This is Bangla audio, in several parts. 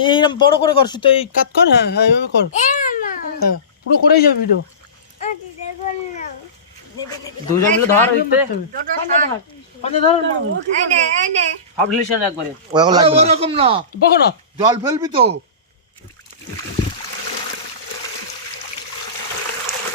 এইরকম বড় করে কর, শুধু এই কাট কর। হ্যাঁ হ্যাঁ এইভাবে কর। হ্যাঁ পুরো করেই যাবে ভিডিও। দুজন মিলে ধর হইতে মানে ধর না ফাউন্ডেশন একবারে ওরকম লাগবে না, ওরকম না, বকো না। জল ফেলবি তো।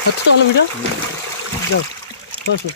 হচ্ছে তো ভালো ভিডিও। যাও বসো।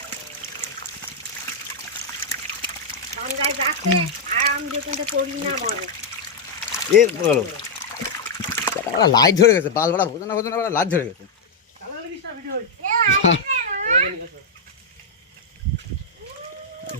লাইট ধরে গেছে, বাল বাড়া বোঝা না বোঝা না লাইট ধরে গেছে।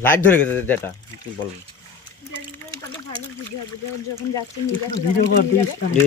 লাইট ধরে গেছে যেটা কি বলবো।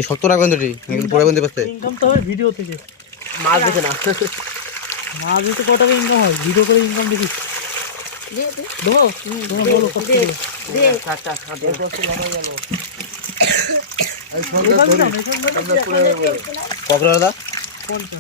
শক্ত রাখবেন তো পরে বন্ধু করতে। ইনকাম তো হবে ভিডিও থেকে। মাছ দেখে না, মাছ দিতে কত টাকা ইনকাম হয়, ভিডিও করে ইনকাম দেখিস। দেবো তোমার বলো কত করে। কত দাদা? 50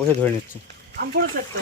ওকে ধরে নিচ্ছে। আম পড়েছে একটা।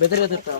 ভেতরে ভেতরটা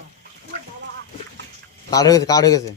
কাঠ হয়ে গেছে, কাঠ হয়ে গেছে।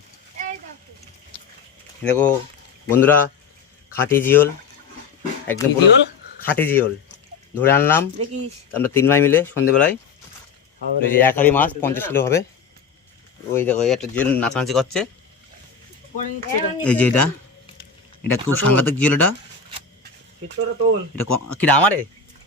দেখো বন্ধুরা, খাঁটি জিওল, একদম পুরো খাঁটি জিওল ধরে আনলাম আমরা 3 ভাই মিলে সন্ধ্যেবেলায়। এই যে 1 হাঁড়ি মাছ 50 কিলো হবে। ওই দেখো একটা জিওল নাচানাচি করছে। এই যে এটা খুব সাংঘাতিক জিওল। এটা এটা কি রে আমারে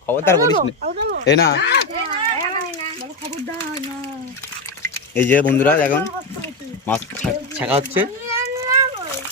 খবরদার বলিস না এই না। এই যে বন্ধুরা দেখুন মাছ ছাকা হচ্ছে,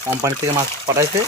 কোম্পানি থেকে মাছ পাঠাইছে,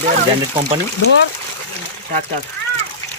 ব্র্যান্ডেড কোম্পানি। ধর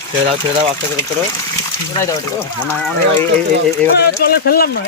ছেড়ে দাও ছেড়ে দাও, আস্তে আস্তে করতে চলে ফেললাম না।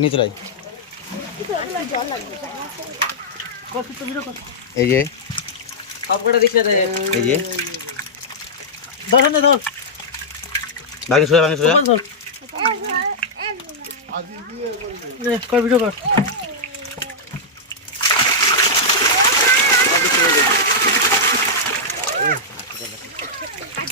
নিয়ে চলাই। এই যে সবকটা দিছ না। এই যে ধর না ধর। ভাগে সোজা ভাগে সোজা। ধর নে কর ভিডিও কর।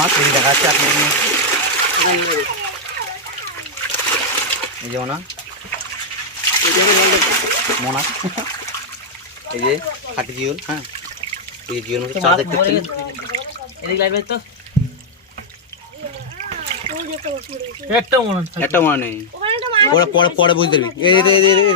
মাছ দেখা যাচ্ছে আপনি। এই যে মোনা মোনা, এই যে খাঁটি জিওল। হ্যাঁ এই জিওল মাছ চাষ দেখতে পাচ্ছেন। এদিকে লাইভ তো একটা মনে নেই, ওরা পরে পরে বুঝতে পারবি। এই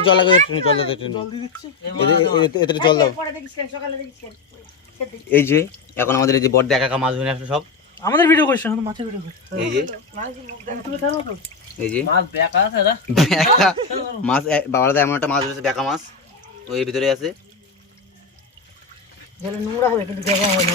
জল লাগে, জল দাও, এতে জল দাও। এই যে এখন আমাদের এই যে বড় একা একা মাছ ধরে আসলে সব আমাদের ভিডিও করিস না, মাছের ভিডিও কর। এই যে এই যে মাছ বেকা আছে না, বেকা মাছ। বাবারা এমন একটা মাছ ধরেছে বেকা মাছ, তো এর ভিতরে আছে। নোংরা হবে কিন্তু দেখা হয় না।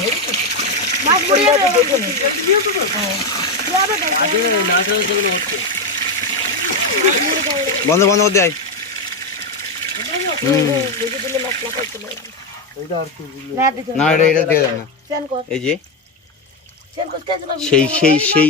বন্ধ বন্ধ করতে আয়। না এটা দিয়ে দেন না। এই যে সেই সেই সেই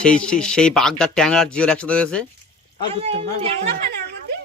সেই সেই সেই বাগদার ট্যাংরার জিওল একসাথে হয়েছে।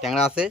ট্যাংরা আছে